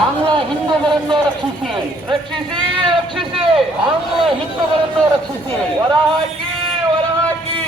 ಬಾಂಗ್ಲಾ ಹಿಂದೂಗಳನ್ನು ರಕ್ಷಿಸಿ ರಕ್ಷಿಸಿ ರಕ್ಷಿಸಿ ಬಾಂಗ್ಲಾ ಹಿಂದೂಗಳನ್ನು ರಕ್ಷಿಸಿ ಹೊರಹಾಕಿ ಹೊರಹಾಕಿ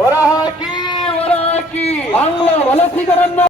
ಹೊರಹಾಕಿ ಹೊರಹಾಕಿ ಬಾಂಗ್ಲಾ ವಲಸಿಗರನ್ನು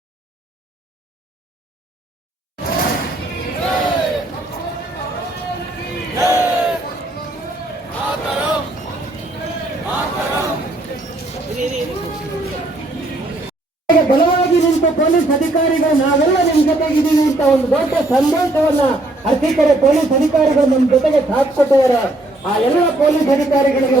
ಬಲವಾಗಿ ನಿಂತು ಪೊಲೀಸ್ ಅಧಿಕಾರಿಗಳು ನಾವೆಲ್ಲ ನಿಮ್ ಜೊತೆಗಿದ್ದೀವಿ ಅಂತ ಒಂದು ದೊಡ್ಡ ಸಂದೇಶವನ್ನ ಅರಸೀಕೆರೆ ಪೊಲೀಸ್ ಅಧಿಕಾರಿಗಳು ನಮ್ಮ ಜೊತೆಗೆ ಸಾಥ್ ಕೊಟ್ಟಿದ್ದಾರೆ. ಆ ಎಲ್ಲ ಪೊಲೀಸ್ ಅಧಿಕಾರಿಗಳಿಗೆ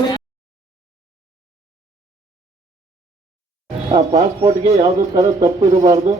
ಆ ಪಾಸ್ಪೋರ್ಟ್ಗೆ ಯಾವುದೇ ತರ ತಪ್ಪು ಇರಬಾರ್ದು,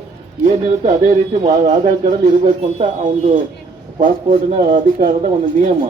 ಏನಿರುತ್ತೆ ಅದೇ ರೀತಿ ಆಧಾರ್ ಕಾರ್ಡಲ್ಲಿ ಇರಬೇಕು ಅಂತ ಆ ಒಂದು ಪಾಸ್ಪೋರ್ಟ್ನ ಅಧಿಕಾರದ ಒಂದು ನಿಯಮ.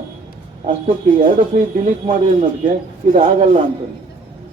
ಅಷ್ಟಕ್ಕೆ 2 ಫೀಟ್ ಡಿಲೀಟ್ ಮಾಡಿ ಅನ್ನೋದಕ್ಕೆ ಇದು ಆಗಲ್ಲ ಅಂತ.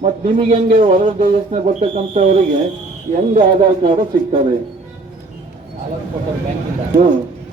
ಮತ್ತು ನಿಮಗೆ ಹೆಂಗೆ ಹೊರ ದೇಶದಿಂದ ಬರ್ತಕ್ಕಂಥವರಿಗೆ ಹೆಂಗೆ ಆಧಾರ್ ಕಾರ್ಡ್ ಸಿಗ್ತದೆ?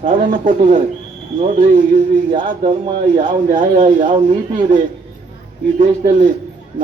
ಸಾಲನ್ನು ಕೊಟ್ಟಿದ್ದಾರೆ ನೋಡ್ರಿ. ಯಾವ ಧರ್ಮ, ಯಾವ ನ್ಯಾಯ, ಯಾವ ನೀತಿ ಇದೆ ಈ ದೇಶದಲ್ಲಿ?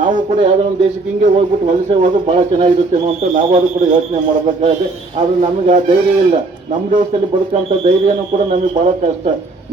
ನಾವು ಕೂಡ ಯಾವುದೋ ಒಂದು ದೇಶಕ್ಕೆ ಹಿಂಗೆ ಹೋಗ್ಬಿಟ್ಟು ವಲಸೆ ಹೋದ್ರೆ ಭಾಳ ಚೆನ್ನಾಗಿರುತ್ತೇನೋ ಅಂತ ನಾವಾದ್ರೂ ಕೂಡ ಯೋಚನೆ ಮಾಡಬೇಕಾಗುತ್ತೆ. ಆದ್ರೆ ನಮಗೆ ಆ ಧೈರ್ಯ ಇಲ್ಲ. ನಮ್ಮ ದೇಶದಲ್ಲಿ ಬದುಕಂಥ ಧೈರ್ಯನೂ ಕೂಡ ನಮಗೆ ಭಾಳ ಕಷ್ಟ.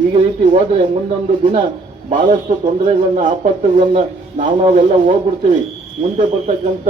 ಈಗ ರೀತಿ ಹೋದ್ರೆ ಮುಂದೊಂದು ದಿನ ಭಾಳಷ್ಟು ತೊಂದರೆಗಳನ್ನ, ಆಪತ್ತುಗಳನ್ನ ನಾವೆಲ್ಲ ಹೋಗ್ಬಿಡ್ತೀವಿ. ಮುಂದೆ ಬರ್ತಕ್ಕಂಥ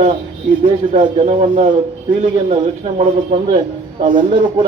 ಈ ದೇಶದ ಜನವನ್ನ, ಪೀಳಿಗೆಯನ್ನು ರಕ್ಷಣೆ ಮಾಡಬೇಕು ಅಂದ್ರೆ ತಾವೆಲ್ಲರೂ ಕೂಡ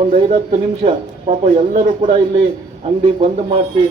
ಒಂದು 5-10 ನಿಮಿಷ ಪಾಪ ಎಲ್ಲರೂ ಕೂಡ ಇಲ್ಲಿ ಅಂಗಡಿ ಬಂದ್ ಮಾಡಿಸಿ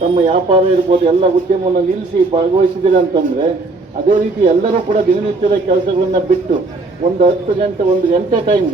ತಮ್ಮ ವ್ಯಾಪಾರ ಇರ್ಬೋದು ಎಲ್ಲ ಉದ್ಯಮವನ್ನು ನಿಲ್ಲಿಸಿ ಭಾಗವಹಿಸಿದಿರ ಅಂತಂದ್ರೆ, ಅದೇ ರೀತಿ ಎಲ್ಲರೂ ಕೂಡ ದಿನನಿತ್ಯದ ಕೆಲಸಗಳನ್ನ ಬಿಟ್ಟು ಒಂದು 10 ಗಂಟೆ, 1 ಗಂಟೆ ಟೈಮ್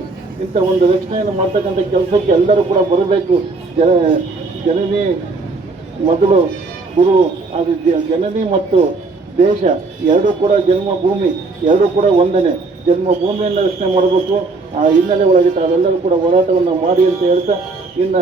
ಇಂಥ ಒಂದು ರಕ್ಷಣೆಯನ್ನು ಮಾಡ್ತಕ್ಕಂಥ ಕೆಲಸಕ್ಕೆ ಎಲ್ಲರೂ ಕೂಡ ಬರಬೇಕು. ಜನನಿ ಮೊದಲು ಗುರು, ಅದು ಜನನಿ ಮತ್ತು ದೇಶ ಎರಡೂ ಕೂಡ ಜನ್ಮಭೂಮಿ, ಎರಡೂ ಕೂಡ ಒಂದನೇ. ಜನ್ಮಭೂಮಿಯನ್ನು ರಕ್ಷಣೆ ಮಾಡಬೇಕು. ಆ ಹಿನ್ನೆಲೆ ಒಳಗೆ ತಾವೆಲ್ಲರೂ ಕೂಡ ಹೋರಾಟವನ್ನು ಮಾಡಿ ಅಂತ ಹೇಳ್ತಾ, ಇನ್ನು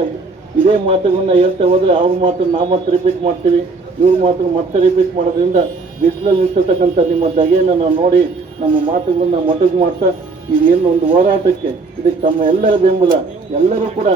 ಇದೇ ಮಾತುಗಳನ್ನ ಹೇಳ್ತಾ ಹೋದ್ರೆ ಅವ್ರ ಮಾತು ನಾವು ಮತ್ತೆ ರಿಪೀಟ್ ಮಾಡ್ತೀವಿ, ಇವ್ರ ಮಾತು ಮತ್ತೆ ರಿಪೀಟ್ ಮಾಡೋದ್ರಿಂದ ಬಿಸಿಲಲ್ಲಿ ನಿಂತಿರ್ತಕ್ಕಂಥ ನಿಮ್ಮ ದಗೆಯನ್ನು ನಾವು ನೋಡಿ ನಮ್ಮ ಮಾತುಗಳನ್ನ ಮೊಟಕು ಮಾಡ್ತಾ, ಇದೇನು ಒಂದು ಹೋರಾಟಕ್ಕೆ ಇದಕ್ಕೆ ತಮ್ಮ ಎಲ್ಲರ ಬೆಂಬಲ, ಎಲ್ಲರೂ ಕೂಡ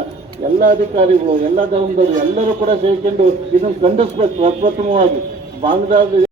ಎಲ್ಲ ಅಧಿಕಾರಿಗಳು, ಎಲ್ಲ ಧರ್ಮದವರು ಎಲ್ಲರೂ ಕೂಡ ಸೇರಿಕೊಂಡು ಇದನ್ನು ಖಂಡಿಸ್ಬೇಕು. ಪ್ರಪ್ರಥಮವಾಗಿ ಬಾಂಗ್ಲಾದೇಶ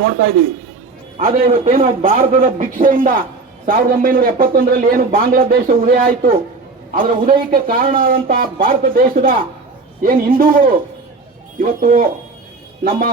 ನೋಡ್ತಾ ಇದ್ದೀವಿ. ಆದ್ರೆ ಇವತ್ತೇನು ಭಾರತದ ಭಿಕ್ಷೆಯಿಂದ 1971ರಲ್ಲಿ ಏನು ಬಾಂಗ್ಲಾದೇಶ ಉದಯ ಆಯಿತು, ಅದರ ಉದಯಕ್ಕೆ ಕಾರಣ ಆದಂತಹ ಭಾರತ ದೇಶದ ಏನು ಹಿಂದೂಗಳು ಇವತ್ತು ನಮ್ಮ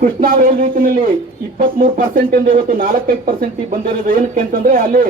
ಕೃಷ್ಣಾ ರೀತಿಯಲ್ಲಿ 23% ಇಂದ ಇವತ್ತು 45% ಬಂದಿರೋದು. ಏನಕ್ಕೆ ಅಂತಂದ್ರೆ ಅಲ್ಲಿ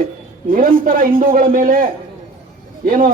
ನಿರಂತರ ಹಿಂದೂಗಳ ಮೇಲೆ ಏನು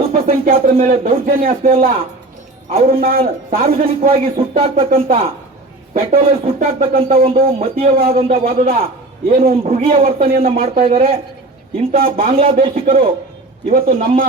ಅಲ್ಪಸಂಖ್ಯಾತರ ಮೇಲೆ ದೌರ್ಜನ್ಯ ಅಷ್ಟೇ ಅಲ್ಲ, ಅವ್ರನ್ನ ಸಾರ್ವಜನಿಕವಾಗಿ ಸುಟ್ಟಾಕ್ತಕ್ಕಂಥ, ಪೆಟ್ರೋಲ್ ಸುಟ್ಟಾಕ್ತಕ್ಕಂಥ ಒಂದು ಮತೀಯವಾದದ ಏನು ಒಂದು ಮೃಗೀಯ ವರ್ತನೆಯನ್ನ ಮಾಡ್ತಾ ಇದ್ದಾರೆ. ಇಂಥ ಬಾಂಗ್ಲಾದೇಶಿಕರು ಇವತ್ತು ನಮ್ಮ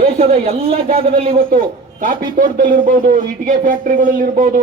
ದೇಶದ ಎಲ್ಲ ಜಾಗದಲ್ಲಿ, ಇವತ್ತು ಕಾಫಿ ತೋಟದಲ್ಲಿರ್ಬೋದು, ಇಟ್ಟಿಗೆ ಫ್ಯಾಕ್ಟರಿಗಳಲ್ಲಿರ್ಬೋದು,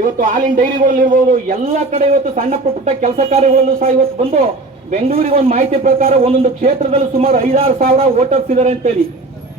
ಇವತ್ತು ಹಾಲಿನ ಡೈರಿಗಳಲ್ಲಿರ್ಬೋದು, ಎಲ್ಲ ಕಡೆ ಇವತ್ತು ಸಣ್ಣ ಪುಟ್ಟ ಕೆಲಸ ಕಾರ್ಯಗಳಲ್ಲೂ ಸಹ ಇವತ್ತು ಬಂದು ಬೆಂಗಳೂರಿಗೆ ಒಂದು ಮಾಹಿತಿ ಪ್ರಕಾರ ಒಂದೊಂದು ಕ್ಷೇತ್ರದಲ್ಲಿ ಸುಮಾರು 5-6 ಸಾವಿರ ವೋಟರ್ಸ್ ಇದ್ದಾರೆ ಅಂತೇಳಿ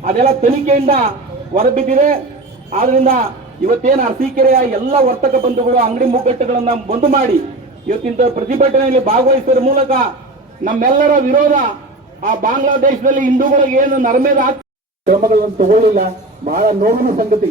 ಅದೆಲ್ಲ ತನಿಖೆಯಿಂದ ಹೊರಬಿದ್ದಿದೆ. ಆದ್ರಿಂದ ಇವತ್ತೇನು ಅರಸೀಕೆರೆಯ ಎಲ್ಲ ವರ್ತಕ ಬಂಧುಗಳು ಅಂಗಡಿ ಮುಗ್ಗಟ್ಟುಗಳನ್ನ ಬಂದ್ ಮಾಡಿ ಇವತ್ತಿನ ಪ್ರತಿಭಟನೆಯಲ್ಲಿ ಭಾಗವಹಿಸುವ ಮೂಲಕ ನಮ್ಮೆಲ್ಲರ ವಿರೋಧ ಆ ಬಾಂಗ್ಲಾದೇಶದಲ್ಲಿ ಹಿಂದೂಗಳಿಗೆ ಏನು ನರಮೇದ ಕ್ರಮಗಳನ್ನು ತಗೊಳ್ಳಿಲ್ಲ. ಬಹಳ ನೋವಿನ ಸಂಗತಿ.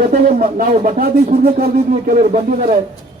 ಜೊತೆಗೆ ನಾವು ಮಠಾಧೀಶರಿಗೆ ಕರೆದಿದ್ವಿ, ಕೆಲವರು ಬಂದಿದ್ದಾರೆ.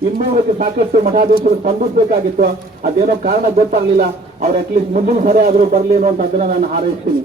ಇನ್ನೂ ಸಾಕಷ್ಟು ಮಠಾಧೀಶರು ಸ್ಪಂದಿಸಬೇಕಾಗಿತ್ತು. ಅದೇನೋ ಕಾರಣ ಗೊತ್ತಾಗ್ಲಿಲ್ಲ. ಅವ್ರು ಅಟ್ಲೀಸ್ಟ್ ಮುಂದಿನ ಸರಿ ಆದ್ರೂ ಬರಲಿ ಅನ್ನುವಂತ ಅದನ್ನ ನಾನು ಹಾರೈಸ್ತೀನಿ.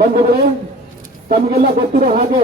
ಬಂಧುಗಳೇ, ತಮಗೆಲ್ಲ ಗೊತ್ತಿರೋ ಹಾಗೆ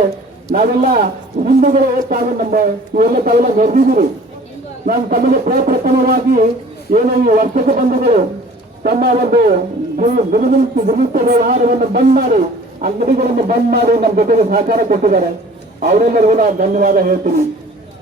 ನಾವೆಲ್ಲ ಹಿಂದೂಗಳು ತಾವು ತಾವೆಲ್ಲ ಗರ್ಭಿದ್ರು. ನಾನು ತಮಗೆ ಪ್ರಪ್ರಥಮವಾಗಿ ಏನು ಈ ವರ್ಷದ ಬಂಧುಗಳು ತಮ್ಮ ಒಂದು ದಿನನಿತ್ಯ ವ್ಯವಹಾರವನ್ನು ಬಂದ್ ಮಾಡಿ, ಅಂಗಡಿಗಳನ್ನು ಬಂದ್ ಮಾಡಿ ನಮ್ಮ ಜೊತೆಗೆ ಸಹಕಾರ ಕೊಟ್ಟಿದ್ದಾರೆ. ಅವರೆಲ್ಲರಿಗೂ ನಾನು ಧನ್ಯವಾದ ಹೇಳ್ತೀನಿ.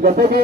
ಜೊತೆಗೆ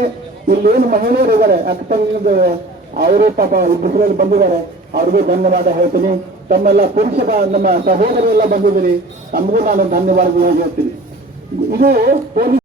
ಇಲ್ಲೇನು ಮಹಿಳೆಯರು ಇದ್ದಾರೆ, ಅಕ್ಕ ತಂಗಿದ ಅವರು ಪಾಪ ಬಿಸಿಲಲ್ಲಿ ಬಂದಿದ್ದಾರೆ, ಅವ್ರಿಗೂ ಧನ್ಯವಾದ ಹೇಳ್ತೀನಿ. ತಮ್ಮೆಲ್ಲ ಪುರುಷ ನಮ್ಮ ಸಹೋದರೆಲ್ಲ ಬಂದಿದ್ದೀರಿ, ತಮಗೂ ನಾನು ಧನ್ಯವಾದಗಳು ಹೇಳ್ತೀನಿ. ಇದು ಪೊಲೀಸ್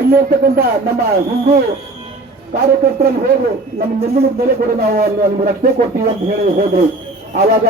ಇಲ್ಲಿರ್ತಕ್ಕಂಥ ನಮ್ಮ ಹಿಂದೂ ಕಾರ್ಯಕರ್ತರಲ್ಲಿ ಹೋದ್ರು, ನಮ್ಮ ನೆಮ್ಮದಿ ಮೇಲೆ ಕೂಡ ನಾವು ನಿಮ್ಗೆ ರಕ್ಷಣೆ ಕೊಡ್ತೀವಿ ಅಂತ ಹೇಳಿ ಹೋದ್ರು. ಆವಾಗ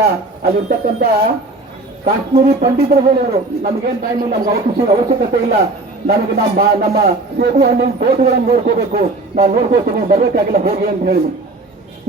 ಅಲ್ಲಿರ್ತಕ್ಕಂಥ ಕಾಶ್ಮೀರಿ ಪಂಡಿತರು ಹೇಳಿದರು, ನಮಗೇನ್ ಟೈಮ್ ಇಲ್ಲ, ನಮ್ಗೆ ಅವಶ್ಯಕತೆ ಇಲ್ಲ, ನಮಗೆ ನಮ್ಮ ಸೇಬು ಹಣ್ಣಿನ ತೋಟಗಳನ್ನು ನೋಡ್ಕೋಬೇಕು, ನಾವು ನೋಡ್ಕೋತೀನಿ, ಬರಬೇಕಾಗಿಲ್ಲ, ಹೋಗಿ ಅಂತ ಹೇಳಿದ್ರು.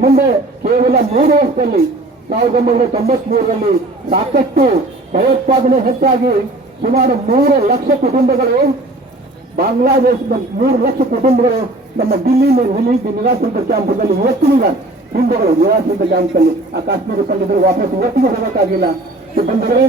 ಮುಂದೆ ಕೇವಲ 3 ವರ್ಷದಲ್ಲಿ 1993ರಲ್ಲಿ ಸಾಕಷ್ಟು ಭಯೋತ್ಪಾದನೆ ಹೆಚ್ಚಾಗಿ ಸುಮಾರು 3 ಲಕ್ಷ ಕುಟುಂಬಗಳು ಬಾಂಗ್ಲಾದೇಶದ 3 ಲಕ್ಷ ಕುಟುಂಬಗಳು ನಮ್ಮ ದಿಲ್ಲಿ ನಿರಾಶ್ರಿತ ಕ್ಯಾಂಪ್ನಲ್ಲಿ ಇವತ್ತಿನ ಹಿಂದೂಗಳು ನಿರಾಶ್ರಿತ ಕ್ಯಾಂಪ್ನಲ್ಲಿ ಆ ಕಾಶ್ಮೀರಿ ಪಂಡಿತರು ವಾಪಸ್ ಇವತ್ತಿಗೆ ಹೋಗಬೇಕಾಗಿಲ್ಲ. ಬಂದರೆ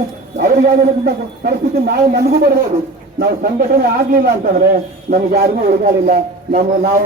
ಅವರಿಗಾಗಿರೋದ್ರಿಂದ ಪರಿಸ್ಥಿತಿ ನಮಗೂ ಬರ್ಬೋದು. ನಾವು ಸಂಘಟನೆ ಆಗ್ಲಿಲ್ಲ ಅಂತಂದ್ರೆ ನಮ್ಗೆ ಯಾರಿಗೂ ಉಳಿಗಾಲಿಲ್ಲ.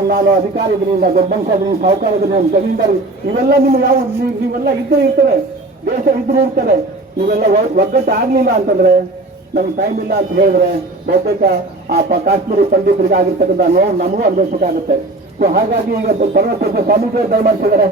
ನಾನು ಅಧಿಕಾರಿ ಇದೀನಿ, ದೊಡ್ಡಂಶ ಇದೀನಿ, ಸಾಹುಕಾರ ಇದೀನಿ, ನಮ್ಮ ಜಮೀನ್ದಾರಿ, ಇವೆಲ್ಲ ನೀವೆಲ್ಲ ಇದ್ರೂ ಇರ್ತದೆ, ದೇಶ ಇದ್ರೂ ಇರ್ತದೆ. ನೀವೆಲ್ಲ ಒಗ್ಗಟ್ಟು ಆಗ್ಲಿಲ್ಲ ಅಂತಂದ್ರೆ ನಮ್ಗೆ ಟೈಮ್ ಇಲ್ಲ ಅಂತ ಹೇಳಿದ್ರೆ ಬಹುತೇಕ ಆ ಕಾಶ್ಮೀರಿ ಪಂಡಿತರಿಗೆ ಆಗಿರ್ತಕ್ಕಂಥ ನೋವು ನಮಗೂ ಅನುಭವಿಸಬೇಕಾಗುತ್ತೆ. ಸೊ ಹಾಗಾಗಿ ಈಗ ಸರ್ವಪ್ರಥ ಸ್ವಾಮೀಜಿಯವರು ದಯಮಾಡಿಸಿದ್ದಾರೆ.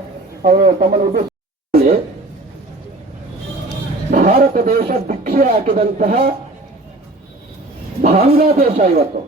ಅವರು ತಮ್ಮನ್ನು ಉದ್ದೇಶ ಭಾರತ ದೇಶ ಭಿಕ್ಷೆ ಹಾಕಿದಂತಹ ಬಾಂಗ್ಲಾದೇಶ ಇವತ್ತು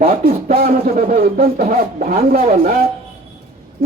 ಪಾಕಿಸ್ತಾನದ ಜೊತೆ ಇದ್ದಂತಹ ಬಾಂಗ್ಲಾವನ್ನ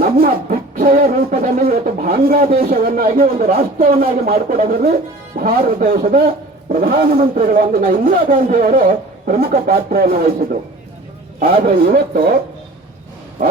ನಮ್ಮ ಭಿಕ್ಷೆಯ ರೂಪದಲ್ಲಿ ಇವತ್ತು ಬಾಂಗ್ಲಾದೇಶವನ್ನಾಗಿ ಒಂದು ರಾಷ್ಟ್ರವನ್ನಾಗಿ ಮಾಡಿಕೊಡೋದ್ರಲ್ಲಿ ಭಾರತ ದೇಶದ ಪ್ರಧಾನಮಂತ್ರಿಗಳು ಅಂದಿನ ಇಂದಿರಾ ಗಾಂಧಿಯವರು ಪ್ರಮುಖ ಪಾತ್ರವನ್ನು ವಹಿಸಿದ್ರು. ಆದರೆ ಇವತ್ತು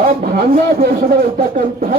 ಆ ಬಾಂಗ್ಲಾದೇಶದ ಇರ್ತಕ್ಕಂತಹ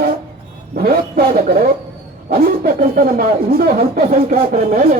ಭಯೋತ್ಪಾದಕರು ಅಲ್ಲಿರ್ತಕ್ಕಂಥ ನಮ್ಮ ಹಿಂದೂ ಅಲ್ಪಸಂಖ್ಯಾತರ ಮೇಲೆ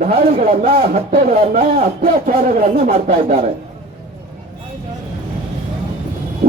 ದಾಳಿಗಳನ್ನ, ಹತ್ಯೆಗಳನ್ನ, ಅತ್ಯಾಚಾರಗಳನ್ನ ಮಾಡ್ತಾ ಇದ್ದಾರೆ.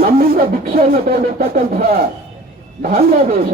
ನಮ್ಮಿಂದ ಭಿಕ್ಷೆಯನ್ನು ತಗೊಂಡಿರ್ತಕ್ಕಂತಹ ಬಾಂಗ್ಲಾದೇಶ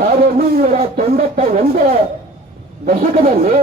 1991ರ ದಶಕದಲ್ಲಿ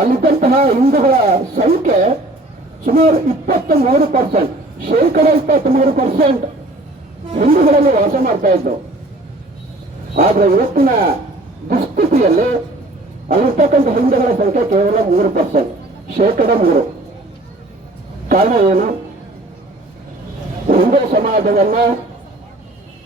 ಅಲ್ಲಿದ್ದಂತಹ ಹಿಂದೂಗಳ ಸಂಖ್ಯೆ ಸುಮಾರು 23%, ಶೇಕಡ 23% ಹಿಂದೂಗಳಲ್ಲಿ ವಾಸ ಮಾಡ್ತಾ ಇದ್ದು. ಆದ್ರೆ ಇವತ್ತಿನ ದುಸ್ಥಿತಿಯಲ್ಲಿ ಅಲ್ಲಿರ್ತಕ್ಕಂಥ ಹಿಂದೂಗಳ ಸಂಖ್ಯೆ ಕೇವಲ 3%, ಶೇಕಡ 3. ಕಾರಣ ಏನು? ಹಿಂದೂ ಸಮಾಜವನ್ನ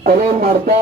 ಕೊಲೆ ಮಾಡ್ತಾ,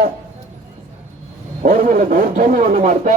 ಅವ್ರ ಮೇಲೆ ದೌರ್ಜನ್ಯವನ್ನು ಮಾಡ್ತಾ,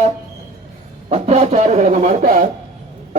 ಅತ್ಯಾಚಾರಗಳನ್ನು ಮಾಡ್ತಾ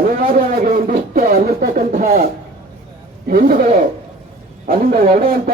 ಅನಿವಾರ್ಯವಾಗಿ ಒಂದಿಷ್ಟು ಅಲ್ಲಿರ್ತಕ್ಕಂತಹ ಹಿಂದೂಗಳು ಅಲ್ಲಿಂದ ಹೊರಡುವಂತ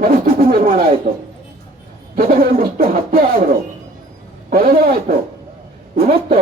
ಪರಿಸ್ಥಿತಿ ನಿರ್ಮಾಣ ಆಯಿತು. ಜೊತೆಗೆ ಒಂದಿಷ್ಟು ಹತ್ಯೆ ಆದರು, ಕೊಲೆಗಳಾಯಿತು. ಇವತ್ತು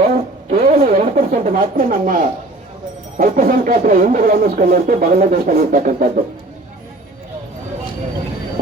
ಕೇವಲ 2% ಮಾತ್ರ ನಮ್ಮ ಅಲ್ಪಸಂಖ್ಯಾತರ ಹಿಂದೂಗಳು ಅನ್ನಿಸ್ಕೊಂಡಂತೆ ಬಾಂಗ್ಲಾದೇಶದಲ್ಲಿ ಇರ್ತಕ್ಕಂಥದ್ದು.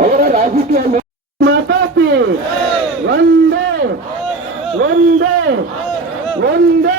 ಅವರ ರಾಜಕೀಯ ಮಾತಾಡ್ತಿ ಒಂದೇ ಒಂದೇ ಒಂದೇ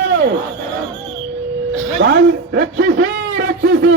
ರಕ್ಷಿಸಿ ರಕ್ಷಿಸಿ